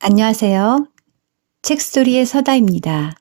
안녕하세요. 책스토리의 서다입니다.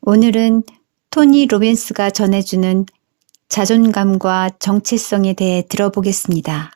오늘은 토니 로빈스가 전해주는 자존감과 정체성에 대해 들어보겠습니다.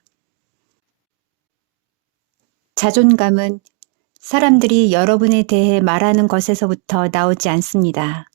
자존감은 사람들이 여러분에 대해 말하는 것에서부터 나오지 않습니다.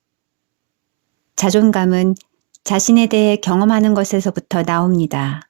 자존감은 자신에 대해 경험하는 것에서부터 나옵니다.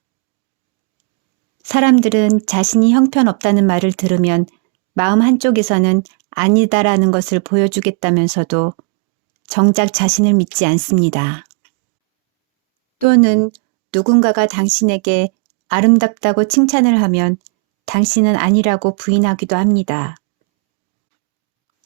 사람들은 자신이 형편없다는 말을 들으면 마음 한쪽에서는 아니다라는 것을 보여주겠다면서도 정작 자신을 믿지 않습니다. 또는 누군가가 당신에게 아름답다고 칭찬을 하면 당신은 아니라고 부인하기도 합니다.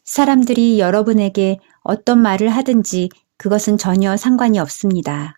사람들이 여러분에게 어떤 말을 하든지 그것은 전혀 상관이 없습니다.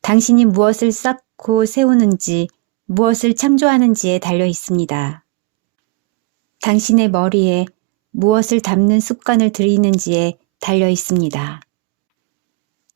당신이 무엇을 쌓고 세우는지, 무엇을 창조하는지에 달려 있습니다. 당신의 머리에 무엇을 담는 습관을 들이는지에 달려 있습니다.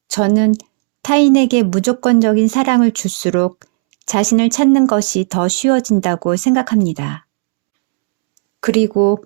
저는 타인에게 무조건적인 사랑을 줄수록 자신을 찾는 것이 더 쉬워진다고 생각합니다. 그리고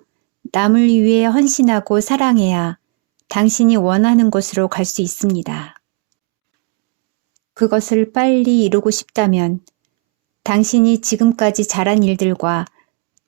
남을 위해 헌신하고 사랑해야 당신이 원하는 곳으로 갈 수 있습니다. 그것을 빨리 이루고 싶다면 당신이 지금까지 잘한 일들과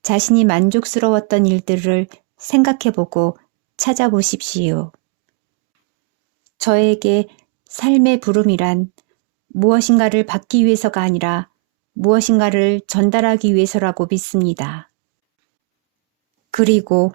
자신이 만족스러웠던 일들을 생각해보고 찾아보십시오. 저에게 삶의 부름이란 무엇인가를 받기 위해서가 아니라 무엇인가를 전달하기 위해서라고 믿습니다. 그리고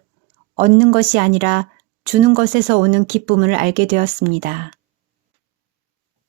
얻는 것이 아니라 주는 것에서 오는 기쁨을 알게 되었습니다.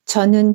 저는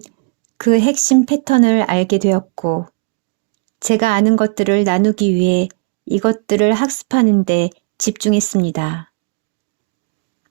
그 핵심 패턴을 알게 되었고, 제가 아는 것들을 나누기 위해 이것들을 학습하는 데 집중했습니다.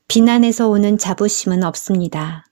비난에서 오는 자부심은 없습니다.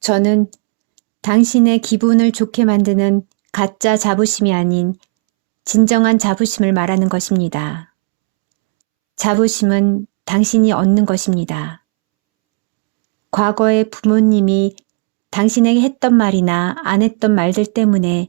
저는 당신의 기분을 좋게 만드는 가짜 자부심이 아닌 진정한 자부심을 말하는 것입니다. 자부심은 당신이 얻는 것입니다. 과거에 부모님이 당신에게 했던 말이나 안 했던 말들 때문에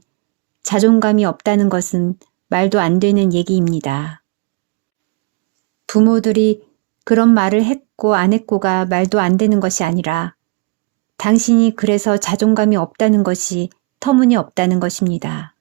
자존감이 없다는 것은 말도 안 되는 얘기입니다. 부모들이 그런 말을 했고 안 했고가 말도 안 되는 것이 아니라 당신이 그래서 자존감이 없다는 것이 터무니없다는 것입니다.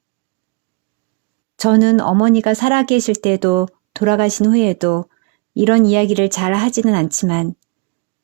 저는 어머니가 살아계실 때도 돌아가신 후에도 이런 이야기를 잘 하지는 않지만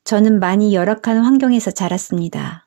저는 많이 열악한 환경에서 자랐습니다.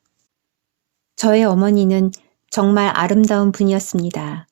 저의 어머니는 정말 아름다운 분이었습니다.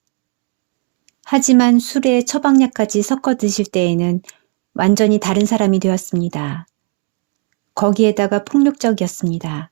하지만 술에 처방약까지 섞어 드실 때에는 완전히 다른 사람이 되었습니다. 거기에다가 폭력적이었습니다.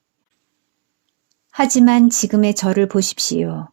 하지만 지금의 저를 보십시오.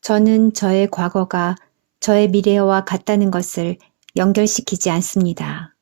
저는 저의 과거가 저의 미래와 같다는 것을 연결시키지 않습니다.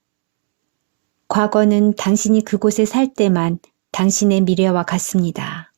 과거는 당신이 그곳에 살 때만 당신의 미래와 같습니다.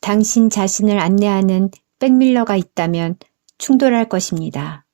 당신 자신을 안내하는 백밀러가 있다면 충돌할 것입니다.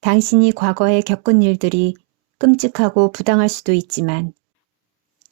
당신이 과거에 겪은 일들이 끔찍하고 부당할 수도 있지만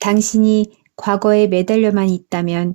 당신이 과거에 매달려만 있다면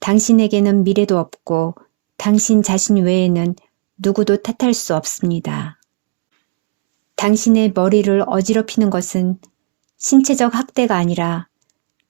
당신에게는 미래도 없고 당신 자신 외에는 누구도 탓할 수 없습니다. 당신의 머리를 어지럽히는 것은 신체적 학대가 아니라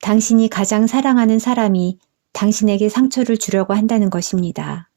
당신이 가장 사랑하는 사람이 당신에게 상처를 주려고 한다는 것입니다.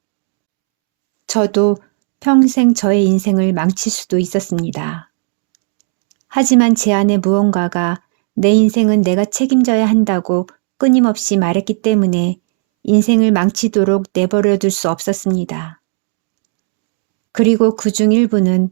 저도 평생 저의 인생을 망칠 수도 있었습니다. 하지만 제 안에 무언가가 내 인생은 내가 책임져야 한다고 끊임없이 말했기 때문에 인생을 망치도록 내버려 둘 수 없었습니다. 그리고 그중 일부는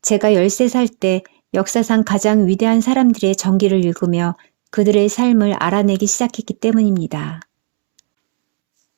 제가 13살 때 역사상 가장 위대한 사람들의 전기를 읽으며 그들의 삶을 알아내기 시작했기 때문입니다.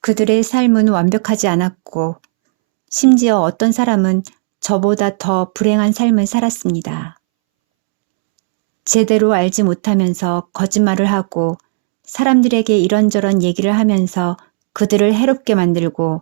그들의 삶은 완벽하지 않았고 심지어 어떤 사람은 저보다 더 불행한 삶을 살았습니다. 제대로 알지 못하면서 거짓말을 하고 사람들에게 이런저런 얘기를 하면서 그들을 해롭게 만들고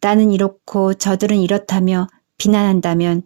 나는 이렇고 저들은 이렇다며 비난한다면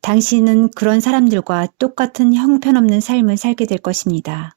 당신은 그런 사람들과 똑같은 형편없는 삶을 살게 될 것입니다.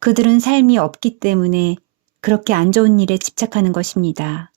그들은 삶이 없기 때문에 그렇게 안 좋은 일에 집착하는 것입니다.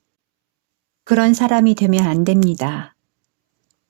그런 사람이 되면 안 됩니다.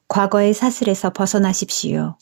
과거의 사슬에서 벗어나십시오.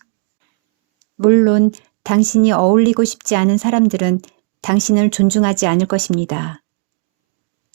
물론 당신이 어울리고 싶지 않은 사람들은 당신을 존중하지 않을 것입니다.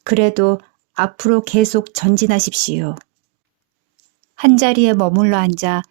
그래도 앞으로 계속 전진하십시오. 한자리에 머물러 앉아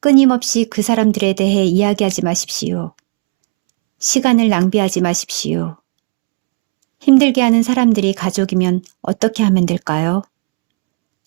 끊임없이 그 사람들에 대해 이야기하지 마십시오. 시간을 낭비하지 마십시오. 힘들게 하는 사람들이 가족이면 어떻게 하면 될까요?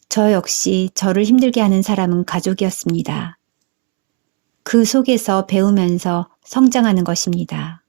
저 역시 저를 힘들게 하는 사람은 가족이었습니다. 그 속에서 배우면서 성장하는 것입니다.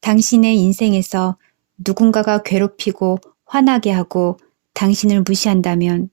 당신의 인생에서 누군가가 괴롭히고 화나게 하고 당신을 무시한다면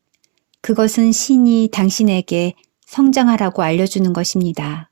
그것은 신이 당신에게 성장하라고 알려주는 것입니다.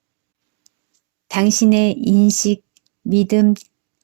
당신의 인식, 믿음,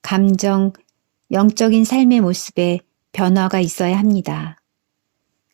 감정, 영적인 삶의 모습에 변화가 있어야 합니다.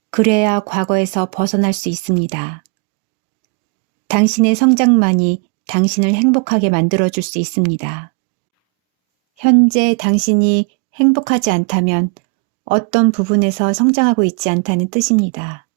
그래야 과거에서 벗어날 수 있습니다. 당신의 성장만이 당신을 행복하게 만들어줄 수 있습니다. 현재 당신이 행복하지 않다면 어떤 부분에서 성장하고 있지 않다는 뜻입니다.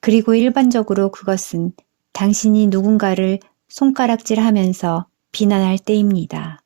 그리고 일반적으로 그것은 당신이 누군가를 손가락질하면서 비난할 때입니다.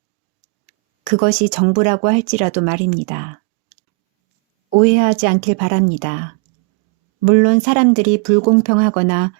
그것이 정부라고 할지라도 말입니다. 오해하지 않길 바랍니다. 물론 사람들이 불공평하거나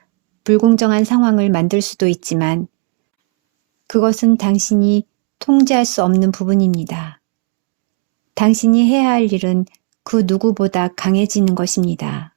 불공정한 상황을 만들 수도 있지만 그것은 당신이 통제할 수 없는 부분입니다. 당신이 해야 할 일은 그 누구보다 강해지는 것입니다.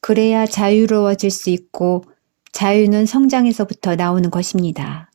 그래야 자유로워질 수 있고 자유는 성장에서부터 나오는 것입니다.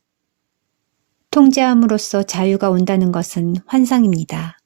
통제함으로써 자유가 온다는 것은 환상입니다.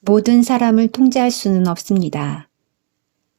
모든 사람을 통제할 수는 없습니다.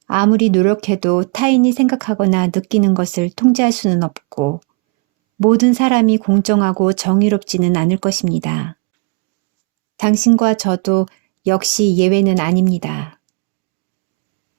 아무리 노력해도 타인이 생각하거나 느끼는 것을 통제할 수는 없고 모든 사람이 공정하고 정의롭지는 않을 것입니다. 당신과 저도 역시 예외는 아닙니다.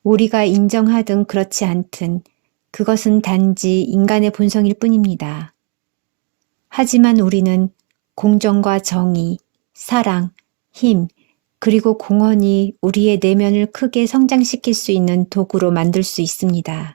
우리가 인정하든 그렇지 않든 그것은 단지 인간의 본성일 뿐입니다. 하지만 우리는 공정과 정의, 사랑, 힘, 그리고 공헌이 우리의 내면을 크게 성장시킬 수 있는 도구로 만들 수 있습니다.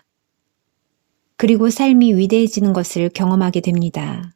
그리고 삶이 위대해지는 것을 경험하게 됩니다.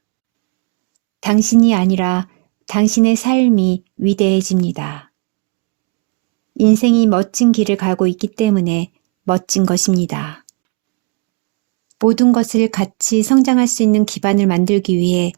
당신이 아니라 당신의 삶이 위대해집니다. 인생이 멋진 길을 가고 있기 때문에 멋진 것입니다. 모든 것을 같이 성장할 수 있는 기반을 만들기 위해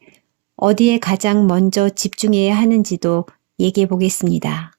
어디에 가장 먼저 집중해야 하는지도 얘기해 보겠습니다.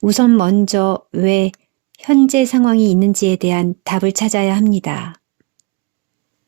우선 먼저 왜 현재 상황이 있는지에 대한 답을 찾아야 합니다.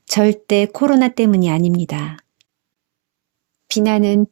절대 코로나 때문이 아닙니다. 비난은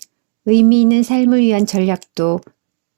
의미 있는 삶을 위한 전략도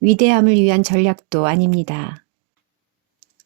위대함을 위한 전략도 아닙니다.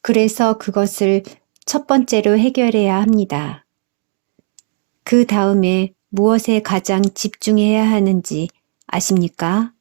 그래서 그것을 첫 번째로 해결해야 합니다. 그 다음에 무엇에 가장 집중해야 하는지 아십니까?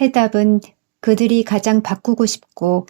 해답은 그들이 가장 바꾸고 싶고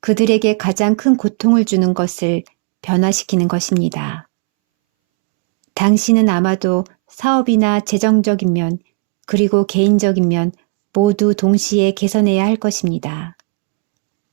그들에게 가장 큰 고통을 주는 것을 변화시키는 것입니다. 당신은 아마도 사업이나 재정적인 면, 그리고 개인적인 면 모두 동시에 개선해야 할 것입니다.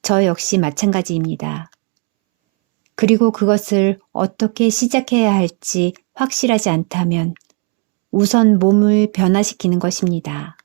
저 역시 마찬가지입니다. 그리고 그것을 어떻게 시작해야 할지 확실하지 않다면 우선 몸을 변화시키는 것입니다.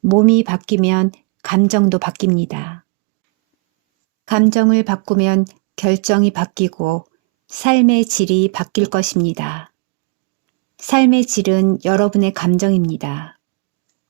몸이 바뀌면 감정도 바뀝니다. 감정을 바꾸면 결정이 바뀌고 삶의 질이 바뀔 것입니다. 삶의 질은 여러분의 감정입니다.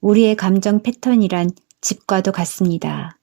우리의 감정 패턴이란 집과도 같습니다.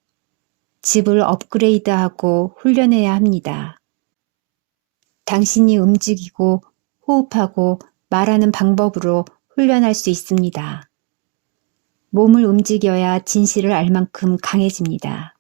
집을 업그레이드하고 훈련해야 합니다. 당신이 움직이고 호흡하고 말하는 방법으로 훈련할 수 있습니다. 몸을 움직여야 진실을 알 만큼 강해집니다.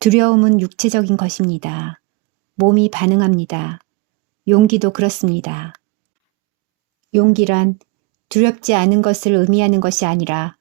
두려움은 육체적인 것입니다. 몸이 반응합니다. 용기도 그렇습니다. 용기란 두렵지 않은 것을 의미하는 것이 아니라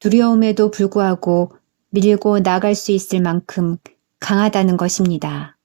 두려움에도 불구하고 밀고 나갈 수 있을 만큼 강하다는 것입니다.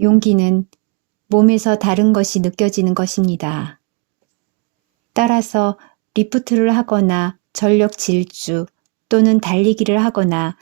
용기는 몸에서 다른 것이 느껴지는 것입니다. 따라서 리프트를 하거나 전력 질주 또는 달리기를 하거나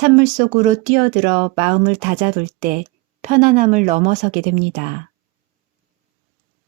찬물 속으로 뛰어들어 마음을 다잡을 때 편안함을 넘어서게 됩니다.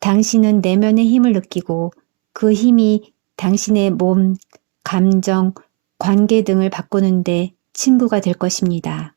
당신은 내면의 힘을 느끼고 그 힘이 당신의 몸, 감정, 관계 등을 바꾸는데 친구가 될 것입니다.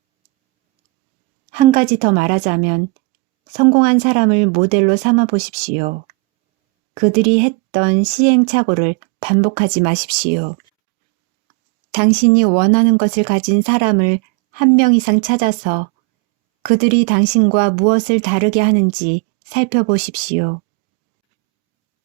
한 가지 더 말하자면 성공한 사람을 모델로 삼아 보십시오. 그들이 했던 시행착오를 반복하지 마십시오. 당신이 원하는 것을 가진 사람을 한 명 이상 찾아서 그들이 당신과 무엇을 다르게 하는지 살펴보십시오.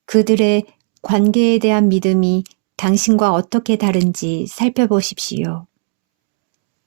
그들의 관계에 대한 믿음이 당신과 어떻게 다른지 살펴보십시오.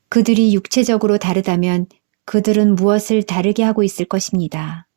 그들이 육체적으로 다르다면 그들은 무엇을 다르게 하고 있을 것입니다.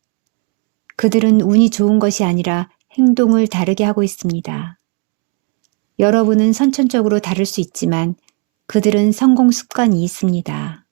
그들은 운이 좋은 것이 아니라 행동을 다르게 하고 있습니다. 여러분은 선천적으로 다를 수 있지만 그들은 성공 습관이 있습니다.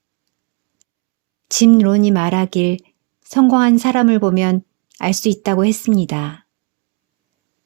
짐 론이 말하길 성공한 사람을 보면 알 수 있다고 했습니다.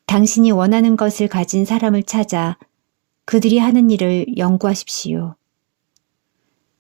당신이 원하는 것을 가진 사람을 찾아 그들이 하는 일을 연구하십시오.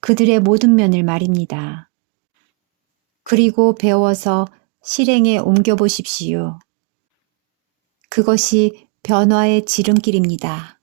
그들의 모든 면을 말입니다. 그리고 배워서 실행에 옮겨보십시오. 그것이 변화의 지름길입니다.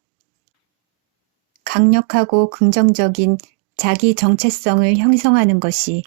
강력하고 긍정적인 자기 정체성을 형성하는 것이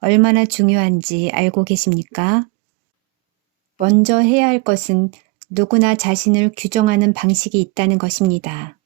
얼마나 중요한지 알고 계십니까? 먼저 해야 할 것은 누구나 자신을 규정하는 방식이 있다는 것입니다.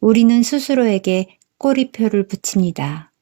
우리는 스스로에게 꼬리표를 붙입니다.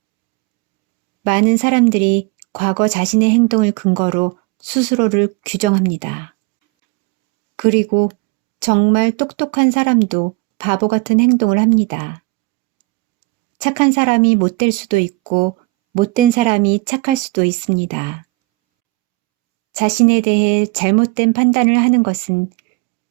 많은 사람들이 과거 자신의 행동을 근거로 스스로를 규정합니다. 그리고 정말 똑똑한 사람도 바보 같은 행동을 합니다. 착한 사람이 못될 수도 있고 못된 사람이 착할 수도 있습니다. 자신에 대해 잘못된 판단을 하는 것은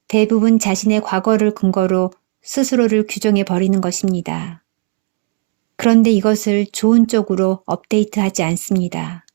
대부분 자신의 과거를 근거로 스스로를 규정해 버리는 것입니다. 그런데 이것을 좋은 쪽으로 업데이트하지 않습니다.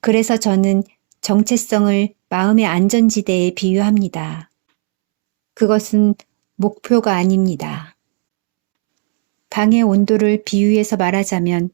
그래서 저는 정체성을 마음의 안전지대에 비유합니다. 그것은 목표가 아닙니다. 방의 온도를 비유해서 말하자면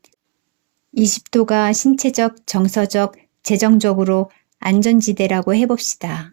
20도가 신체적, 정서적, 재정적으로 안전지대라고 해봅시다.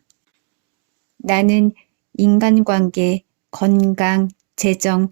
나는 인간관계, 건강, 재정,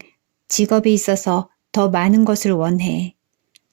직업에 있어서 더 많은 것을 원해.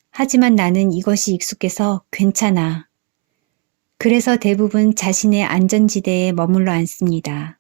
하지만 나는 이것이 익숙해서 괜찮아. 그래서 대부분 자신의 안전지대에 머물러 앉습니다.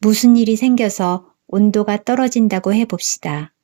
무슨 일이 생겨서 온도가 떨어진다고 해봅시다.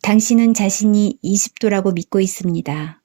당신은 자신이 20도라고 믿고 있습니다.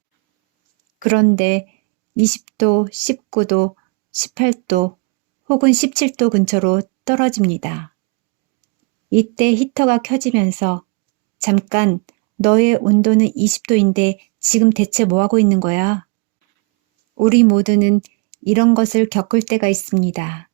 그런데 20도, 19도, 18도 혹은 17도 근처로 떨어집니다. 이때 히터가 켜지면서 잠깐 너의 온도는 20도인데 지금 대체 뭐 하고 있는 거야? 우리 모두는 이런 것을 겪을 때가 있습니다.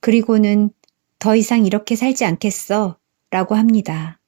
그리고는 더 이상 이렇게 살지 않겠어 라고 합니다.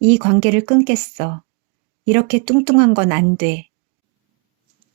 이 관계를 끊겠어. 이렇게 뚱뚱한 건 안 돼.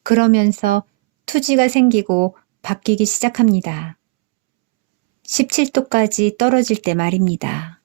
그러면서 투지가 생기고 바뀌기 시작합니다. 17도까지 떨어질 때 말입니다.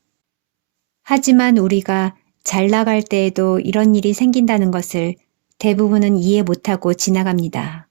하지만 우리가 잘 나갈 때에도 이런 일이 생긴다는 것을 대부분은 이해 못하고 지나갑니다.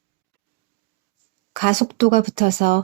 가속도가 붙어서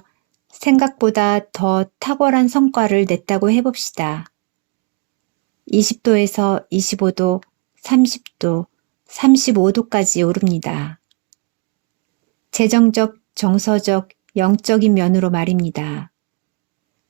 생각보다 더 탁월한 성과를 냈다고 해봅시다. 20도에서 25도, 30도, 35도까지 오릅니다. 재정적, 정서적, 영적인 면으로 말입니다.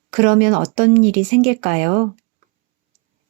그러면 어떤 일이 생길까요?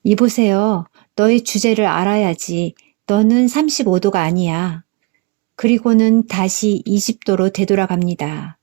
이보세요. 너의 주제를 알아야지. 너는 35도가 아니야. 그리고는 다시 20도로 되돌아갑니다.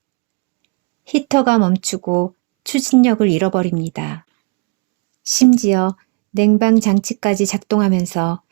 히터가 멈추고 추진력을 잃어버립니다. 심지어 냉방 장치까지 작동하면서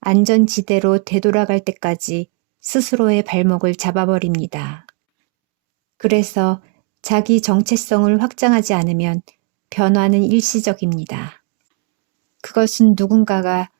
안전지대로 되돌아갈 때까지 스스로의 발목을 잡아버립니다. 그래서 자기 정체성을 확장하지 않으면 변화는 일시적입니다. 그것은 누군가가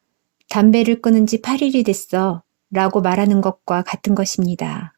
담배를 끊은 지 8일이 됐어 라고 말하는 것과 같은 것입니다.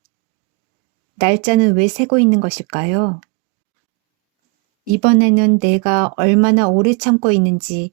날짜는 왜 세고 있는 것일까요? 이번에는 내가 얼마나 오래 참고 있는지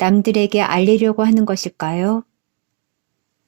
남들에게 알리려고 하는 것일까요?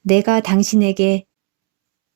내가 당신에게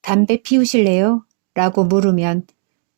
담배 피우실래요? 라고 물으면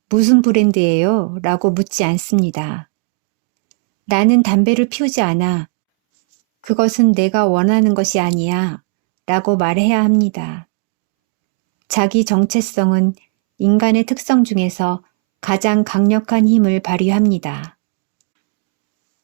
무슨 브랜드예요? 라고 묻지 않습니다. 나는 담배를 피우지 않아. 그것은 내가 원하는 것이 아니야. 라고 말해야 합니다. 자기 정체성은 인간의 특성 중에서 가장 강력한 힘을 발휘합니다.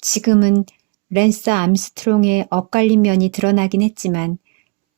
지금은 랜스 암스트롱의 엇갈린 면이 드러나긴 했지만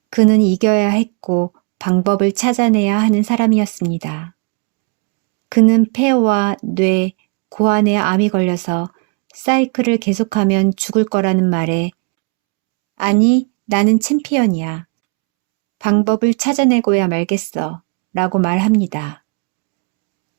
그는 이겨야 했고 방법을 찾아내야 하는 사람이었습니다. 그는 폐와 뇌, 고환에 암이 걸려서 사이클을 계속하면 죽을 거라는 말에 아니, 나는 챔피언이야. 방법을 찾아내고야 말겠어. 라고 말합니다.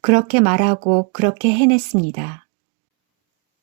그렇게 말하고 그렇게 해냈습니다.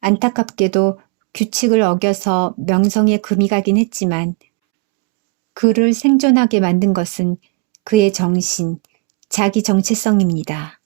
안타깝게도 규칙을 어겨서 명성에 금이 가긴 했지만 그를 생존하게 만든 것은 그의 정신, 자기 정체성입니다.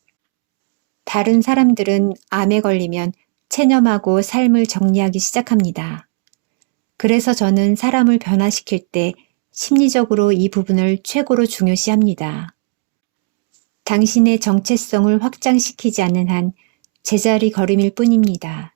다른 사람들은 암에 걸리면 체념하고 삶을 정리하기 시작합니다. 그래서 저는 사람을 변화시킬 때 심리적으로 이 부분을 최고로 중요시합니다. 당신의 정체성을 확장시키지 않는 한 제자리 걸음일 뿐입니다.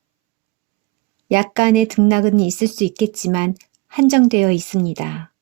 약간의 등락은 있을 수 있겠지만 한정되어 있습니다.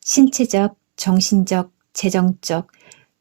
신체적, 정신적, 재정적,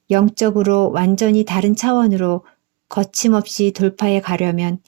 영적으로 완전히 다른 차원으로 거침없이 돌파해 가려면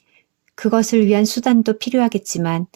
그것을 위한 수단도 필요하겠지만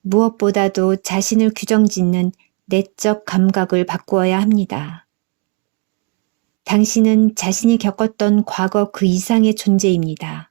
무엇보다도 자신을 규정짓는 내적 감각을 바꾸어야 합니다. 당신은 자신이 겪었던 과거 그 이상의 존재입니다.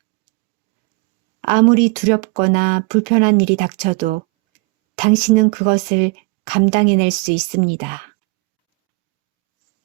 아무리 두렵거나 불편한 일이 닥쳐도 당신은 그것을 감당해낼 수 있습니다.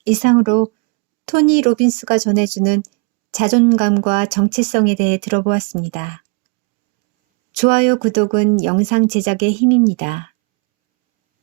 이상으로 토니 로빈스가 전해주는 자존감과 정체성에 대해 들어보았습니다. 좋아요, 구독은 영상 제작의 힘입니다.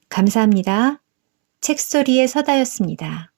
감사합니다. 책소리의 서다였습니다.